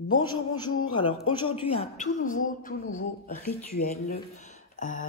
Bonjour, bonjour. Alors aujourd'hui, un tout nouveau rituel.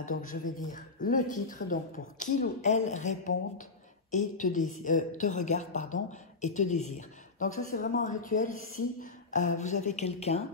Donc je vais dire le titre, donc pour qu'il ou elle réponde et te regarde, pardon, et te désire. Donc ça c'est vraiment un rituel si vous avez quelqu'un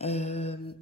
euh,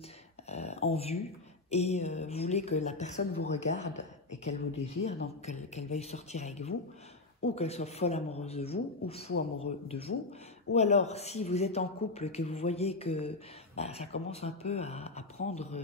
en vue et vous voulez que la personne vous regarde et qu'elle vous désire, donc qu'elle veuille sortir avec vous, ou qu'elle soit folle amoureuse de vous, ou fou amoureux de vous, ou alors si vous êtes en couple, que vous voyez que ça commence un peu à prendre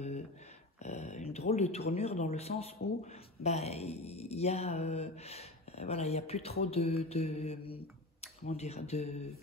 une drôle de tournure dans le sens où il y a voilà, il y a plus trop comment dire de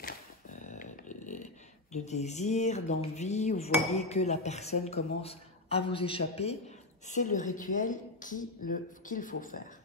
désir, d'envie, où vous voyez que la personne commence à vous échapper, c'est le rituel qu'il faut faire.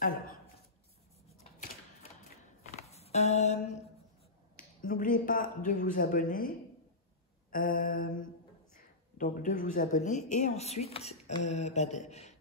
Alors, n'oubliez pas de vous abonner, donc de vous abonner et ensuite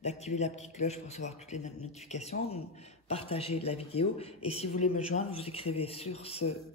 d'activer la petite cloche pour recevoir toutes les notifications, partager la vidéo et si vous voulez me joindre, vous écrivez sur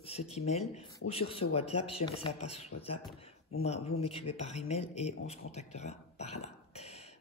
cet email ou sur ce WhatsApp, si jamais ça passe sur WhatsApp, vous m'écrivez par email et on se contactera par là.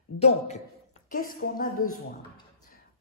Donc, qu'est-ce qu'on a besoin?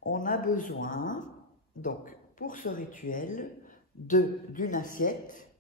On a besoin, donc, pour ce rituel, d'une assiette.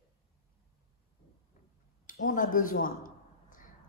On a besoin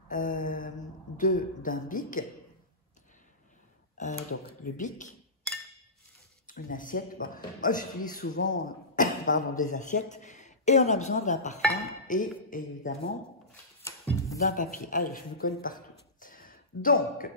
d'un bic. Donc, le bic, une assiette. Bon, moi, j'utilise souvent des assiettes. Et on a besoin d'un parfum et évidemment d'un papier. Allez, je me colle partout. Donc,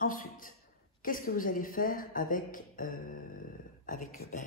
ensuite, qu'est-ce que vous allez faire avec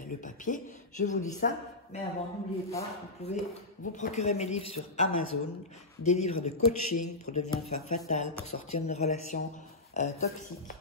le papier? Je vous dis ça, mais avant, n'oubliez pas, vous pouvez vous procurer mes livres sur Amazon, des livres de coaching pour devenir une femme fatale, pour sortir de relations toxiques,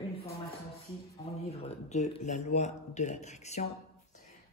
une formation aussi en livre de la loi de l'attraction,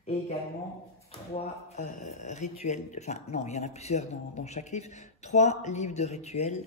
et également 3 rituels, enfin non, il y en a plusieurs dans chaque livre, 3 livres de rituels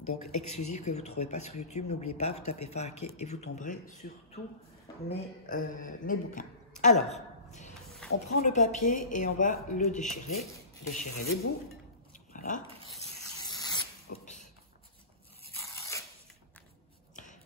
donc exclusifs que vous ne trouverez pas sur YouTube. N'oubliez pas, vous tapez Faraké et vous tomberez sur tous mes bouquins. Alors, on prend le papier et on va le déchirer les bouts, voilà. Oups.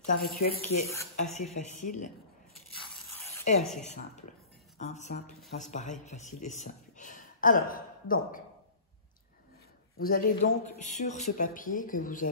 C'est un rituel qui est assez facile et assez simple. Simple, enfin c'est pareil, facile et simple. Alors, donc, vous allez donc sur ce papier que où vous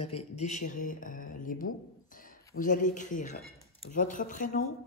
avez déchiré les bouts, vous allez écrire votre prénom,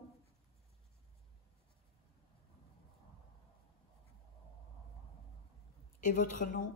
et votre nom,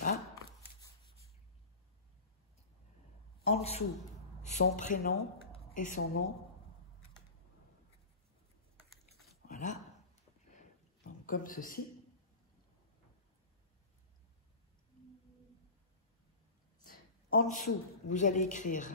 voilà. En dessous, son prénom et son nom, voilà, donc, comme ceci. En dessous, vous allez écrire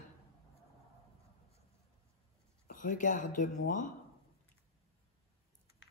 « Regarde-moi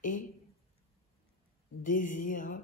et désire-moi ».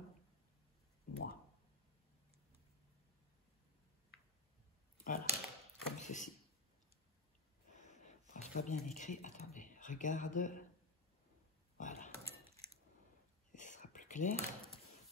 Voilà, comme ceci. Enfin, c'est pas bien écrit, attendez, regarde, voilà, ce sera plus clair.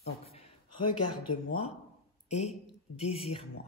Donc, regarde-moi et désire-moi.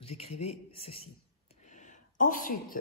Vous écrivez ceci. Ensuite,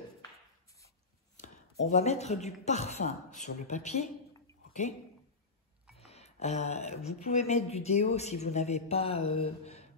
on va mettre du parfum sur le papier, ok? Vous pouvez mettre du déo si vous n'avez pas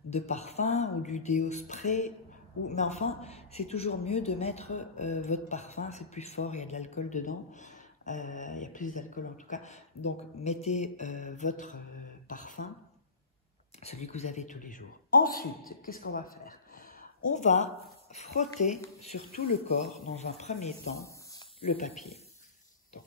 de parfum ou du déo spray, mais enfin, c'est toujours mieux de mettre votre parfum, c'est plus fort, il y a de l'alcool dedans, il y a plus d'alcool en tout cas, donc mettez votre parfum, celui que vous avez tous les jours. Ensuite, qu'est-ce qu'on va faire? On va frotter sur tout le corps, dans un premier temps, le papier. Donc,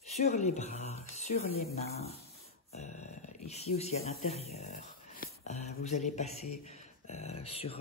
sur les bras, sur les mains, ici aussi à l'intérieur. Vous allez passer sur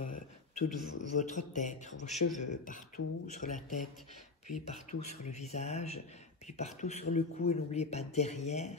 toute votre tête, vos cheveux, partout sur la tête, puis partout sur le visage, puis partout sur le cou, et n'oubliez pas derrière,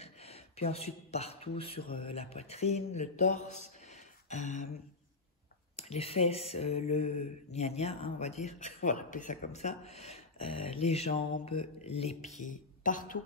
puis ensuite partout sur la poitrine, le torse, les fesses, le gna-gna, on va dire, on va appeler ça comme ça, les jambes, les pieds, partout,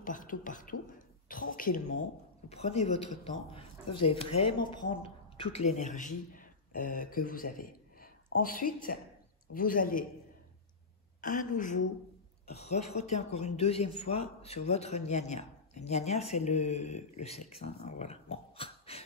tranquillement, Vous prenez votre temps. Vous allez vraiment prendre toute l'énergie que vous avez. Ensuite, vous allez à nouveau refrotter encore une deuxième fois sur votre gna-gna. Gna-gna, c'est le sexe. Hein, voilà. Bon,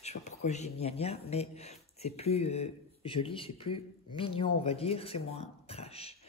je sais pas pourquoi je dis gna-gna, mais c'est plus joli, c'est plus mignon, on va dire, c'est moins trash.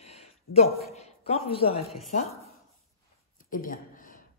Donc, quand vous aurez fait ça, eh bien,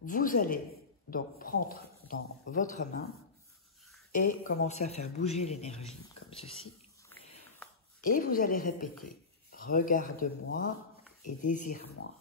vous allez donc prendre dans votre main et commencer à faire bouger l'énergie comme ceci. Et vous allez répéter « Regarde-moi et désire-moi ».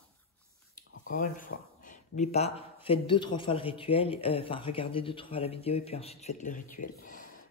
Encore une fois. N'oubliez pas, faites 2-3 fois le rituel, regardez 2-3 fois la vidéo et puis ensuite faites le rituel.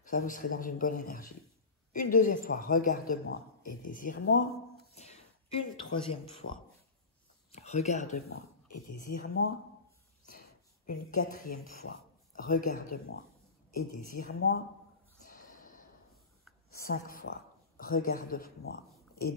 Ça, vous serez dans une bonne énergie. Une deuxième fois, regarde-moi et désire-moi. Une troisième fois, regarde-moi et désire-moi. Une quatrième fois, regarde-moi et désire-moi. 5 fois, regarde-moi et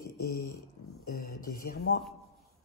désire-moi.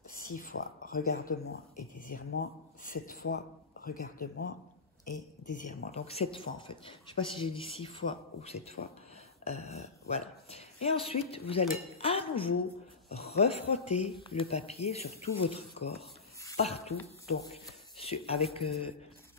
6 fois, regarde-moi et désire-moi. 7 fois, regarde-moi et désire-moi. Donc 7 fois en fait. Je ne sais pas si j'ai dit 6 fois ou 7 fois. Voilà. Et ensuite, vous allez à nouveau refrotter le papier sur tout votre corps, partout. Donc avec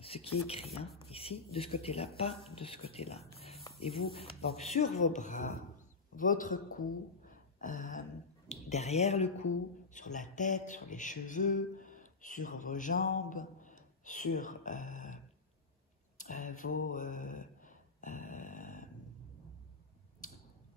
ce qui est écrit hein, ici, de ce côté-là, pas de ce côté-là. Et vous, donc sur vos bras, votre cou, derrière le cou, sur la tête, sur les cheveux, sur vos jambes, sur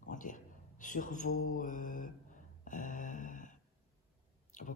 comment dire, sur vos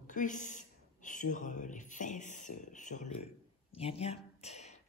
cuisses, sur les fesses, sur le gna-gna,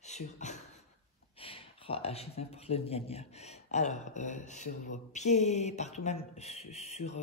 sur... oh, j'ai n'importe le gna-gna. Alors, sur vos pieds, partout, même sur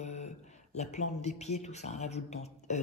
la plante des pieds, tout ça, hein,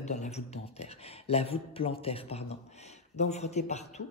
dans la voûte dentaire, la voûte plantaire, pardon. Donc, frottez partout.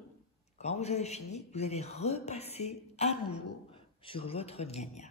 Quand vous avez fini, vous allez repasser à nouveau sur votre gna-gna.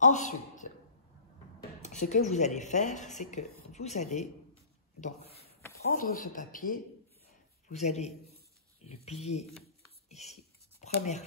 Ensuite, ce que vous allez faire, c'est que vous allez donc prendre ce papier, vous allez le plier ici,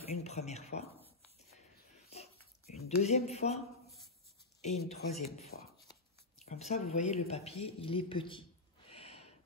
une première fois, une deuxième fois et une troisième fois. Comme ça, vous voyez, le papier, il est petit.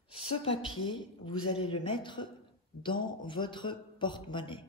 Ce papier, vous allez le mettre dans votre porte-monnaie.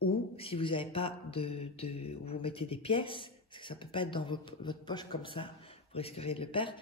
Ou, si vous n'avez pas où vous mettez des pièces, parce que ça ne peut pas être dans votre poche comme ça, vous risquerez de le perdre,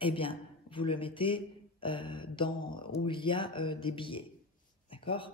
eh bien, vous le mettez où il y a des billets. D'accord ?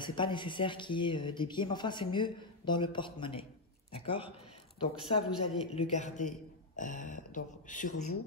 C'est pas nécessaire qu'il y ait des billets, mais enfin, c'est mieux dans le porte-monnaie. D'accord ? Donc ça, vous allez le garder donc, sur vous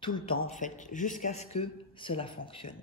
tout le temps, en fait, jusqu'à ce que cela fonctionne.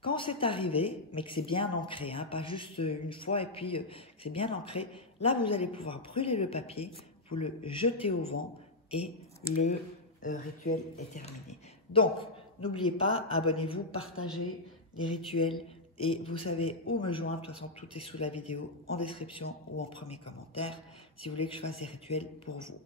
Quand c'est arrivé, mais que c'est bien ancré, hein, pas juste une fois et puis que c'est bien ancré, là, vous allez pouvoir brûler le papier, vous le jetez au vent et le rituel est terminé. Donc, n'oubliez pas, abonnez-vous, partagez les rituels et vous savez où me joindre. De toute façon, tout est sous la vidéo, en description ou en premier commentaire, si vous voulez que je fasse des rituels pour vous.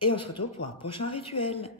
Et on se retrouve pour un prochain rituel.